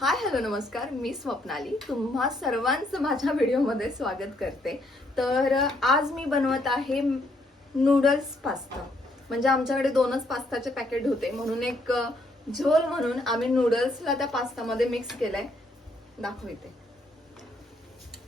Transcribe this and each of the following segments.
Hi hello नमस्कार, मी स्वप्नाली तुम्हा सर्वांचं माझ्या व्हिडिओमध्ये स्वागत करते. तर आज मी बनवत आहे नूडल्स पास्ता. म्हणजे आमच्याकडे दोनच पास्ताचे पॅकेट होते, म्हणून एक झोल म्हणून आम्ही नूडल्सला त्या पास्तामध्ये मिक्स केलाय. दाखवते.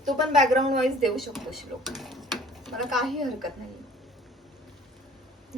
तू पण बॅकग्राऊंड वाईज देऊ शकतो श्लोक, मला काही हरकत नाही.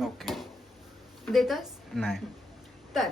ओके. देतस? नाही. तर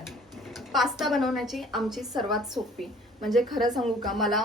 पास्ता बनवण्याची आमची सर्वात सोपी, म्हणजे खरं सांगू का, मला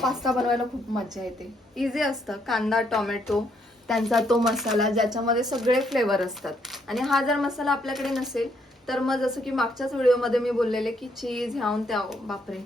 पास्ता बनवायला खूप मजा येते. इझी असतं. कांदा, टोमॅटो, त्यांचा तो मसाला ज्याच्यामध्ये सगळे फ्लेवर असतात. आणि हा जर मसाला आपल्याकडे नसेल तर मग जसं की मागच्याच व्हिडिओमध्ये मी बोललेले की चीज ह्यावून त्या, बापरे,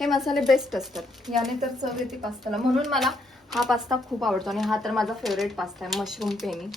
हे मसाले बेस्ट असतात. याने तर चव येते पास्ताला. म्हणून मला हा पास्ता खूप आवडतो आणि हा तर माझा फेवरेट पास्ता आहे. Mushroom penny.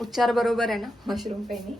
उच्चार बरोबर आहे ना? Mushroom penny.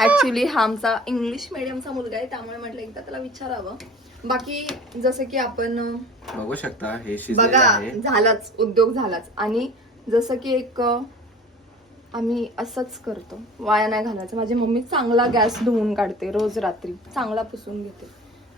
ऍक्च्युली हा आमचा इंग्लिश मीडियमचा मुलगा आहे, त्यामुळे म्हटलं एकदा त्याला विचारावं. बाकी जसं की आपण बघू शकता हे शिजलेलं बघा, आहे. झालाच उद्योग झालाच. आणि जसं की एक आम्ही असंच करतो, वाया नाही घालायचं. माझी मम्मी चांगला गॅस धुवून काढते रोज रात्री, चांगला पुसून घेते,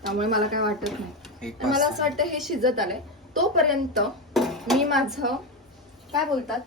त्यामुळे मला काय वाटत नाही. मला असं वाटतं हे शिजत आलंय तोपर्यंत मी माझं काय बोलतात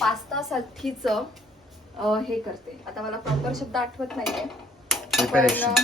पास्ता साठीच हे करते. आता मला प्रॉपर शब्द आठवत नाहीये. प्रिपरेशन.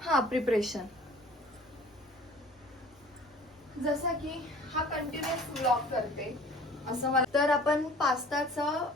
हा, प्रिपरेशन. जसा की हा कंटिन्युअस व्लॉग करते असं मला. तर आपण पास्ताचं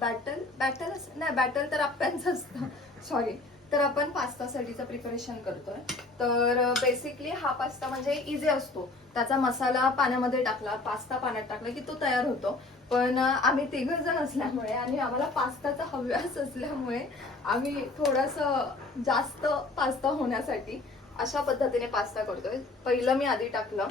बॅटर तर आप्यांचं असतं, सॉरी. तर आपण पास्तासाठीचं प्रिपरेशन करतोय. तर बेसिकली हा पास्ता म्हणजे इझी असतो. त्याचा मसाला पाण्यामध्ये टाकला, पास्ता पाण्यात टाकला की तो तयार होतो. पण आम्ही 3 जण असल्यामुळे आणि आम्हाला पास्ताचा हव्यास असल्यामुळे आम्ही थोडंसं जास्त पास्ता होण्यासाठी अशा पद्धतीने पास्ता करतोय. पहिलं मी आधी टाकलं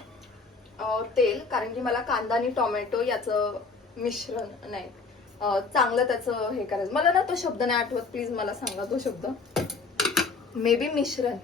तेल, कारण की मला कांदा आणि टोमॅटो याचं मिश्रण नाही, चांगलं त्याचं हे करायचं. मला ना तो शब्द नाही आठवत, प्लीज मला सांगा तो शब्द. मे बी मिश्रण.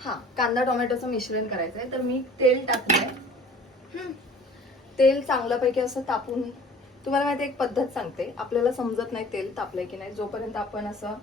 हा, कांदा टोमॅटोचं मिश्रण करायचंय. तर मी तेल टाकलंय. तेल चांगल्यापैकी असं तापून, तुम्हाला माहिती एक पद्धत सांगते, आपल्याला समजत नाही तेल तापलंय की नाही जोपर्यंत आपण असं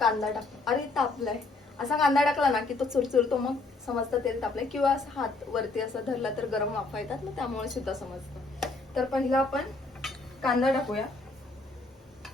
कांदा टाकतो. अरे तापलाय, असा कांदा टाकला ना की तो चुरचुरतो, मग समजतं तेल तापलंय. किंवा असं हात वरती असं धरला तर गरम वाफा येतात, मग त्यामुळे सुद्धा समजतं. तर पहिला आपण कांदा टाकूया.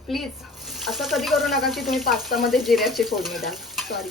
प्लीज असं कधी करू नका की तुम्ही पास्तामध्ये जिऱ्याची फोडणी द्या, सॉरी.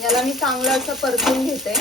याला मी चांगलं असं परतून घेते.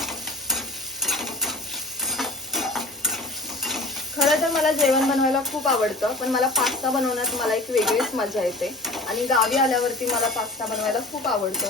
खरं तर मला जेवण बनवायला खूप आवडतं, पण मला पास्ता बनवण्यात मला एक वेगळीच मजा येते. आणि गावी आल्यावरती मला पास्ता बनवायला खूप आवडतो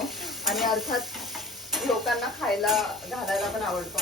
आणि अर्थात लोकांना खायला घालायला पण आवडतो.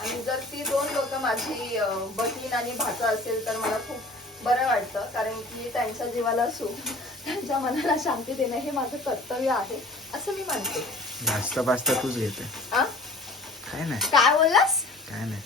आणि जर ती 2 लोक माझी बहीण आणि भाचा असेल तर मला खूप बरं वाटतं, कारण की त्यांच्या जीवाला सुख, त्यांच्या मनाला शांती देणं हे माझं कर्तव्य आहे असं मी मानते. जास्त पास्ता तूच घेते. काय नाही. काय बोललास? काय नाही.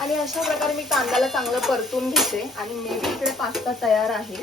आणि अशा प्रकारे मी कांद्याला चांगलं परतून घेते आणि मेबी इकडे पास्ता तयार आहे,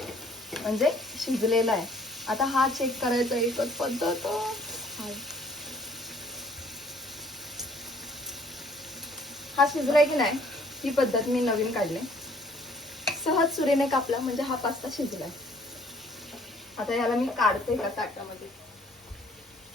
म्हणजे शिजलेला आहे. आता हा चेक करायचा एकच पद्धत. हा शिजलाय की नाही ही पद्धत मी नवीन काढले. सहज सुरीने कापला म्हणजे हा पास्ता शिजलाय. आता याला मी काढते का ताटामध्ये.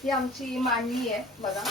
ही आमची मांडणी आहे बघा.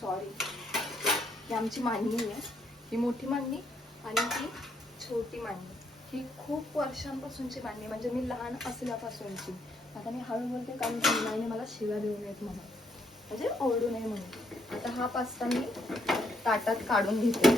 सॉरी. ही आमची मांडणी आहे, ही मोठी मांडणी आणि ही छोटी मांडणी. ही खूप वर्षांपासूनची मांडणी, म्हणजे मी लहान असल्यापासूनची. आता मी हळू बोलते कारण की मला शिव्या देऊ नयेत म्हणून, म्हणजे ओरडू नये म्हणून. आता हा पास्ता मी ताटात काढून घेते.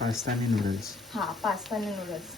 पास्ता आणि नूडल्स. हा, पास्ता आणि नूडल्स.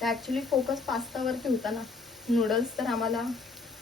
तर ऍक्च्युली फोकस पास्तावरती होता ना, नूडल्स तर आम्हाला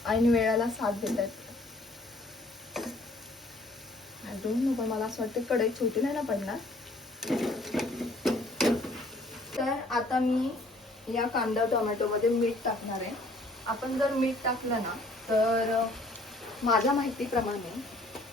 ऐन वेळेला साथ देतात. आय डोंट नो, पण मला असं वाटतं कढई छोटी नाही ना पडणार. तर आता मी या कांदा टोमॅटोमध्ये मीठ टाकणार आहे. आपण जर मीठ टाकलं ना तर माझ्या माहितीप्रमाणे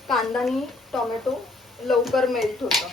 कांदा आणि टोमॅटो लवकर मेल्ट होतं,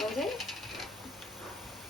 म्हणजे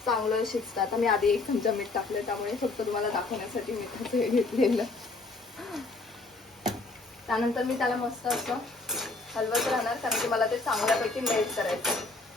चांगलं शिजतं. आता मी आधी 1 चमचा मीठ टाकलं, त्यामुळे फक्त तुम्हाला दाखवण्यासाठी मीठाचं हे घेतलेलं. त्यानंतर मी त्याला मस्त असं हलवत राहणार कारण की मला ते चांगल्यापैकी मेल्ट करायचं.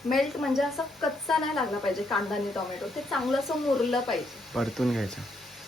मेल्ट म्हणजे असं कच्चा नाही लागला पाहिजे कांदा आणि टोमॅटो, ते चांगलं असं मुरलं पाहिजे. परतून घ्यायचं.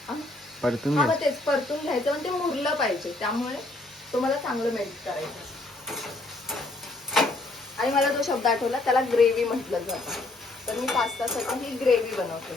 हा? परतून हा घ्यायचं. मग तेच परतून घ्यायचं पण ते मुरलं पाहिजे, त्यामुळे तुम्हाला चांगलं मेल्ट करायचं. आणि मला तो शब्द आठवला, त्याला ग्रेव्ही म्हटलं जातं. तर मी पास्तासाठी ही ग्रेव्ही बनवते.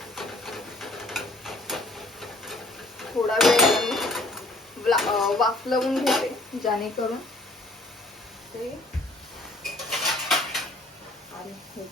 थोडा वेळ मी वाफलवून घेते जेणेकरून ते आणि हे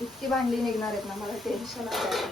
इतकी भांडी निघणार आहेत ना, मला टेन्शन आहे.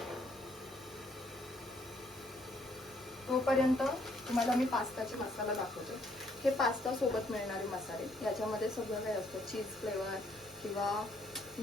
तोपर्यंत तुम्हाला मी पास्ताचे मसाला दाखवते. हे पास्ता सोबत मिळणारे मसाले, याच्यामध्ये सगळं काही असतं, चीज फ्लेवर किंवा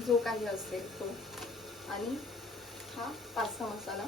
जो काही असेल तो. आणि हा पास्ता मसाला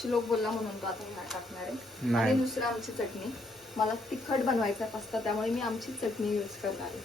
श्लोक बोलला म्हणून तो आता मी टाकणार आहे. आणि दुसरं आमची चटणी, मला तिखट बनवायचा पास्ता, त्यामुळे मी आमची चटणी यूज करणार आहे.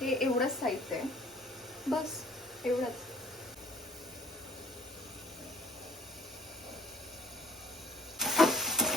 हे एवढंच साहित्य आहे, बस एवढंच.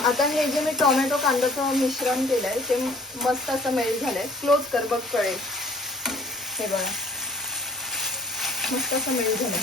आता हे जे मी टोमॅटो कांद्याचं मिश्रण केलंय ते मस्त असं मेल्ट झालंय. क्लोज कर बघ, कळेल. हे बघा मस्त असं मेल्ट झालंय.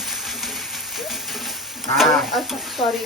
असं सॉरी,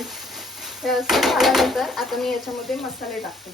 हे असं झाल्यानंतर आता मी याच्यामध्ये मसाले टाकते.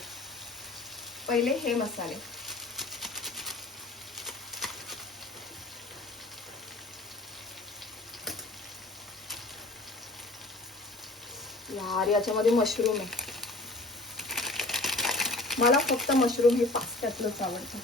पहिले हे मसाले, यार याच्यामध्ये मशरूम आहे. मला फक्त मशरूम हे पास्त्यातलंच आवडतं,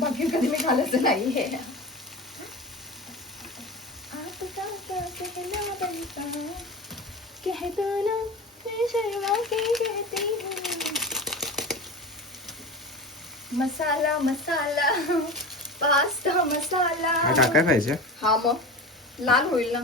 बाकी कधी मी खाल्लं नाहीये. मसाला मसाला पास्ता मसाला टाकाय पाहिजे. हा मग लाल होईल ना.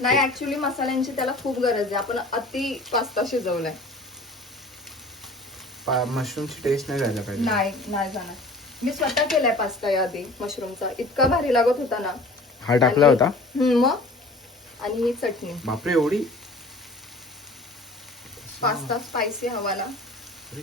नाही ऍक्च्युली मसाल्यांची त्याला खूप गरज आहे. आपण अति पास्ता शिजवलाय. मशरूमची टेस्ट नाही जायला पाहिजे. नाही जाणार. मी स्वतः केलाय पास्ता याआधी मशरूमचा, इतका भारी लागत होता ना. हा टाकला होता मग. आणि ही चटणी. बापरे, एवढी पास्ता स्पायसी हवाला.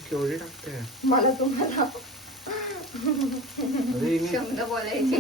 केवढी टाकते मला तुम्हाला शब्द बोलायचे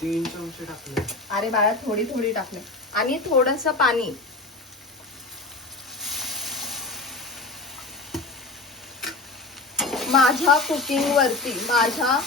3 चमचे टाकले. अरे बाळा, थोडी थोडी टाकले. आणि थोडस पाणी. माझ्या कुकिंग वरती, माझ्या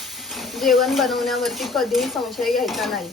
जेवण बनवण्यावरती कधीही संशय घ्यायचा नाही.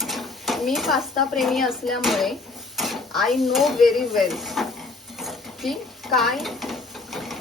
मी पास्ता प्रेमी असल्यामुळे आय नो व्हेरी वेल की काय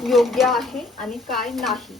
योग्य आहे आणि काय नाही.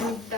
दूध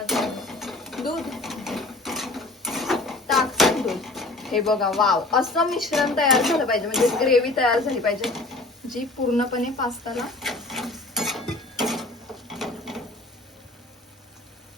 टाक दूध. हे बघा, वाव, असं मिश्रण तयार झालं पाहिजे, म्हणजे ग्रेव्ही तयार झाली पाहिजे जी पूर्णपणे पास्ताला.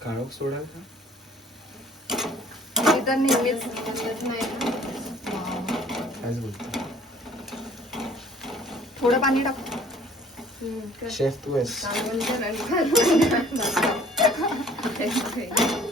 काळोख सोडाल का? तर नेहमीच कायच बोलतो. थोडं पाणी टाक. शेफ तू आहेस.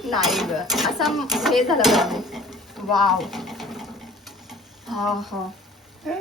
नाही ग, असा हे झालं पाहिजे. वाव. हा हा.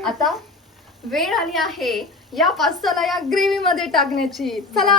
आता वेळ आली आहे या पास्ताला या ग्रेव्ही मध्ये टाकण्याची. चला.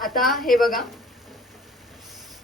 आता हे बघा,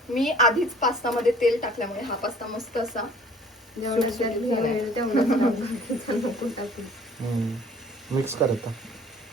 मी आधीच पास्ता मध्ये तेल टाकल्यामुळे हा पास्ता मस्त असा मिक्स करत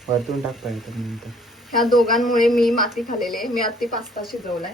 वरतून टाकता येतं नंतर. ह्या दोघांमुळे मी माती खाल्लेली आहे. मी आधी पास्ता शिजवलाय.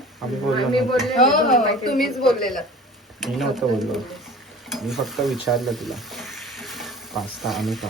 तुम्हीच बोललेलं. मी नव्हतं बोललो, मी फक्त विचारलं तुला पास्ता आणि का.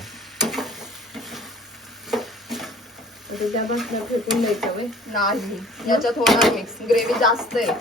नाही, याच्यात होणार मिक्स. ग्रेव्ही जास्त आहे.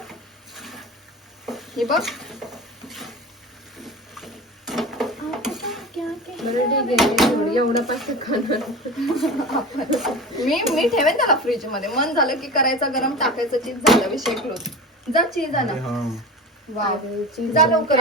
हे बघ. मी ठेवेन त्याला फ्रीज मध्ये. मन झालं की करायचं गरम, टाकायचं चीज, झालं विषय क्लोज. जा चीज आणा. जा लवकर.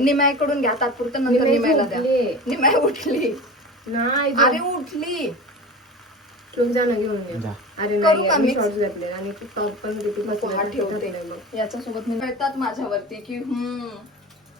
निमाईकडून घ्या तात्पुरतं, नंतर निमाईला द्या. निमाई उठली. अरे उठली. करू का मी ठेवते. याच्यासोबत मी कळतात माझ्यावरती की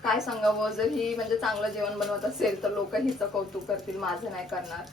काय सांगावं, जर ही म्हणजे चांगलं जेवण बनवत असेल तर लोक हिचं कौतुक करतील, माझं नाही करणार.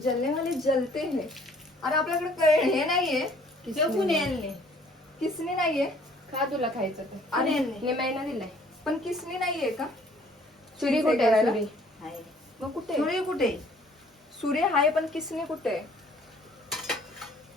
जलने वाले जलते हे. अरे आपल्याकडे हे नाहीये, किसनी नाहीये. खा तुला खायचं ते. अरे निम्यानं दिलाय. पण किसनी नाहीये का? सुरी कुठे आहे सुरी? मग कुठे? सुरी कुठे? सुरी आहे पण किसनी कुठे?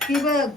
ती बघ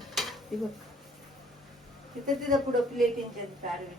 तिथं तिथं पुढं प्लेटिंगच्या तिथं आडवी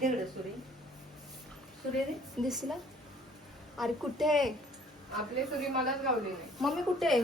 तिकडं सुरी सुरी रे. दिसला? अरे कुठे? आपली सुरी मलाच गावली नाही. मम्मी कुठे?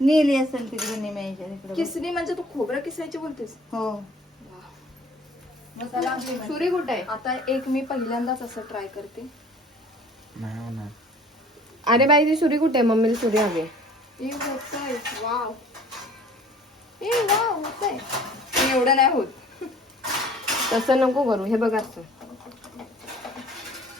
नेली असेल तिकडे निम्याच्या तिकडं. किसनी म्हणजे तू खोबरं किसायची बोलतेस? हो मसाला आपली माहिती. सुरी कुठे आहे? आता एक मी पहिल्यांदाच असं ट्राय करते. नाही होणार. अरे बाई ती सुरी कुठे आहे? मम्मीला सुरी हवी आहे. हे होतंय. वाव. ए वाव होतंय. पण एवढं नाही होत. तसं नको करू. हे बघ असं.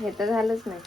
हे तर झालंच नाही.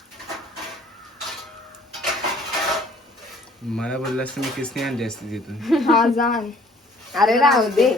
मला बोललास तर मी किसनी आणली असती तिथून. हा जाण. अरे राहू दे.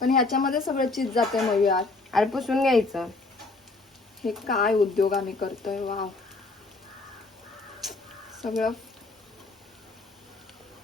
पण ह्याच्यामध्ये सगळं चीज जाते मग यार. अरे पुसून घ्यायचं. हे काय उद्योग आम्ही करतोय. वाव. सगळं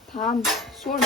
थांब सोड.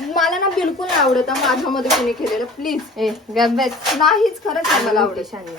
मला ना बिलकुल नाही आवडत हा माझ्यामध्ये कोणी केलेलं. प्लीज. ए गप बस. नाहीच खरंच नाही मला आवडत. शानी.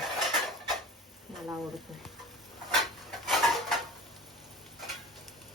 मला आवडत नाही.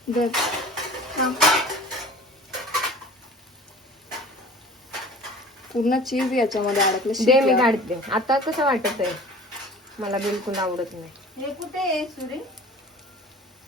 बस. थांब. पूर्ण चीज याच्यामध्ये अडकलं. दे मी काढते. आता कसं वाटत आहे? मला बिलकुल आवडत नाही. हे कुठे आहे सुरी?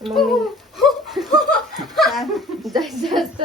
मम्मी जास्त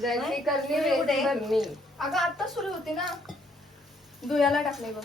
जैसी करनी वैसी भरनी. अगं आता सुरू होती ना. धुयाला टाकले बघ.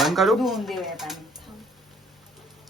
मन करू? धुवून देऊया पाणी.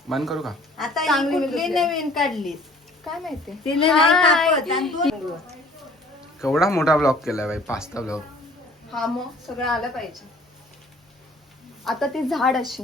मन करू का? आता ही चांगली मी कुठली धुतली. नवीन काढलीस? काय माहिती. तिने नाही कापत आणि तू केवढा मोठा ब्लॉग केलाय बाई, पास्ता ब्लॉग. हा मग सगळं आलं पाहिजे. आता ती झाड अशी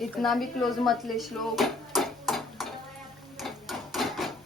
इतना भी क्लोज मतले श्लोक.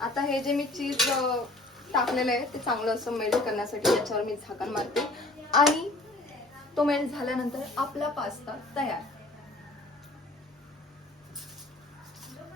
आता हे जे मी चीज टाकलेलं आहे ते चांगलं असं मेल्ट करण्यासाठी याच्यावर मी झाकण मारते आणि तो मेल्ट झाल्यानंतर आपला पास्ता तयार.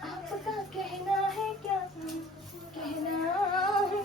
आपका कहना है क्या कहना है.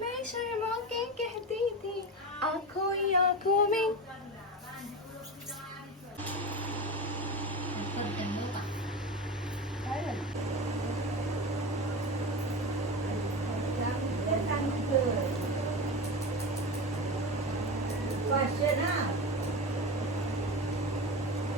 मैं शर्मा के कहती थी आंखों ही आंखों में.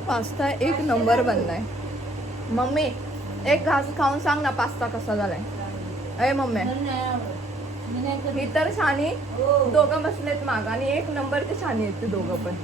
पास्ता एक नंबर बनलाय. मम्मी एक घास खाऊन सांग ना पास्ता कसा झालाय. ए मम्मी मी तर शानी. दोघं बसलेत माग आणि एक नंबर ते शानी आहेत ते दोघं पण.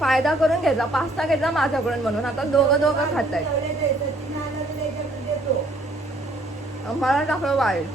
फायदा करून घ्यायचा. पास्ता घ्यायचा माझ्याकडून म्हणून. आता दोघं खात आहेत. मला टाकलं वाईट.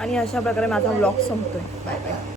आणि अशा प्रकारे माझा व्लॉग संपतोय. Bye bye.